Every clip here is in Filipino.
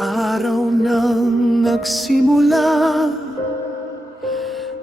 araw nang nagsimula,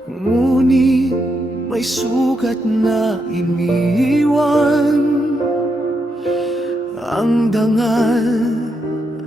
ngunit may sugat na iniwan. Ang dangal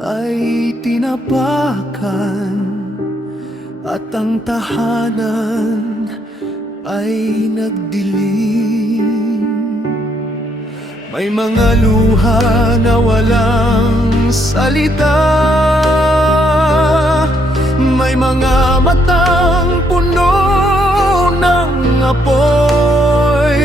ay tinapakan, at ang tahanan ay nagdilim. May mga luha na walang salita, may mga matang puno ng apoy.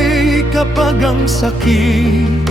Kapag ang sakit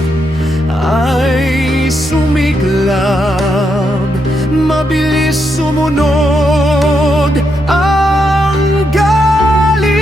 ay sumiklab, mabilis sumunod ang galit.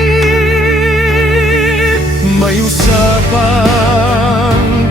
May usapang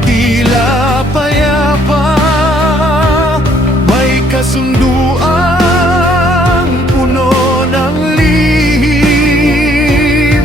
tila payapa, may kasunduang puno ng lihim.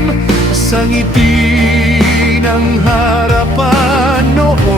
Sa ngiti ng harapan noon,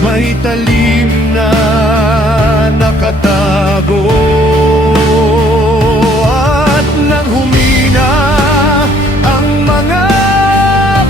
may talim na nakatago. At nang humina ang mga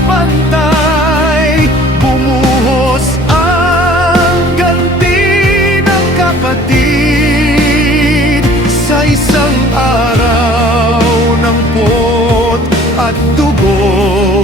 pantay, bumuhos ang ganti ng kapatid. Sa isang araw ng pot at dugo,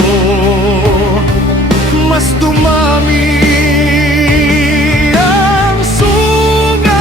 mas dumami ang sugat.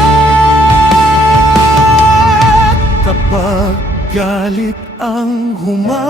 Kapag galit ang humawak,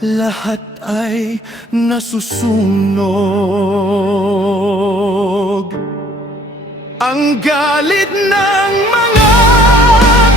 lahat ay nasusunog. Ang galit ng mga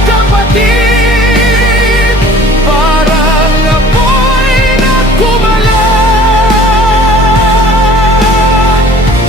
kapatid, parang apoy na kumalat.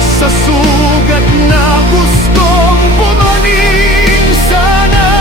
Sa sugat na gustong bumaling sana,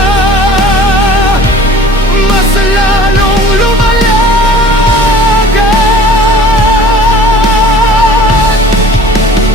mas lalong lumalagat.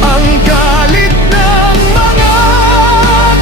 Ang galit ng mga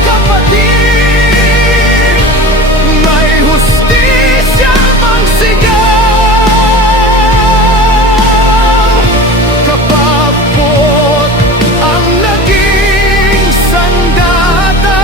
kapatid, may hustisya mang sigaw. Kapag pot ang naging sandata,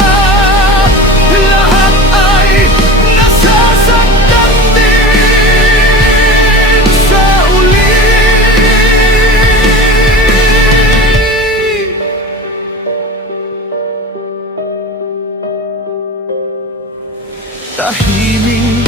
lahat ay nasasaktan din sa uli. Tahimik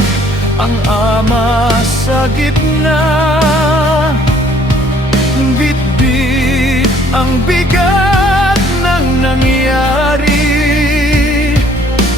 ang ama sa gitna, bitbit ang bigat ng nangyari.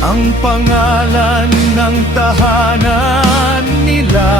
Ang pangalan ng tahanan nila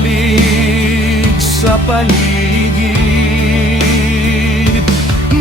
naligalig sa paligid.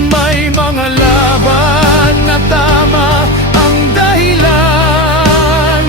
May mga laban na tama ang dahilan,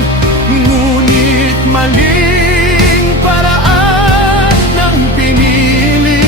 ngunit maling paraan ng pinili.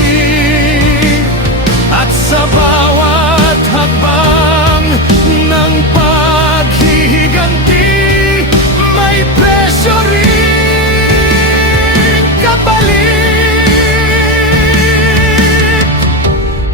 At sa bawat hakbang ng paghihiganti, may presyo rin kapalit.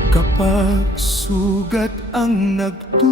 Kapag sugat ang nagturo,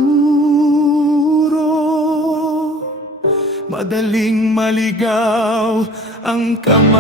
madaling maligaw ang kamay.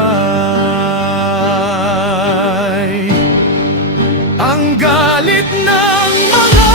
Ang galit ng mga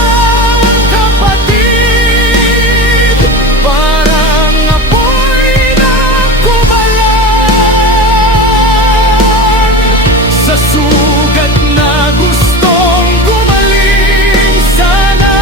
kapatid, parang apoy na kumalat. Sa sugat na gustong gumaling sana,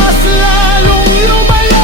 mas lalong lumalagat.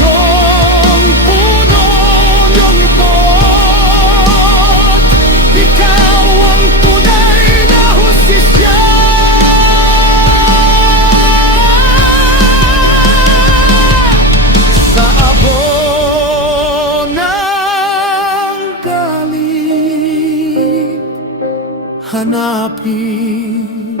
hanapin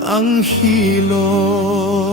ang hilo.